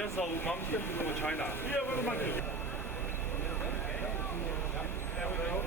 Yes, so monkey for China. Yeah, what a monkey. There we go.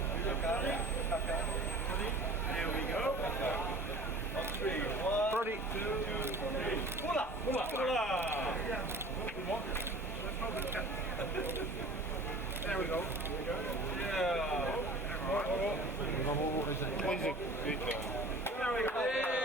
There we go. On three. One, Ready. two, three. Hula, hula, hula. There we go. Yeah. There we go. Hey.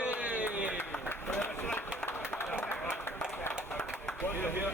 Here, here.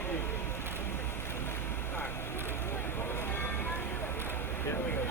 Here we go.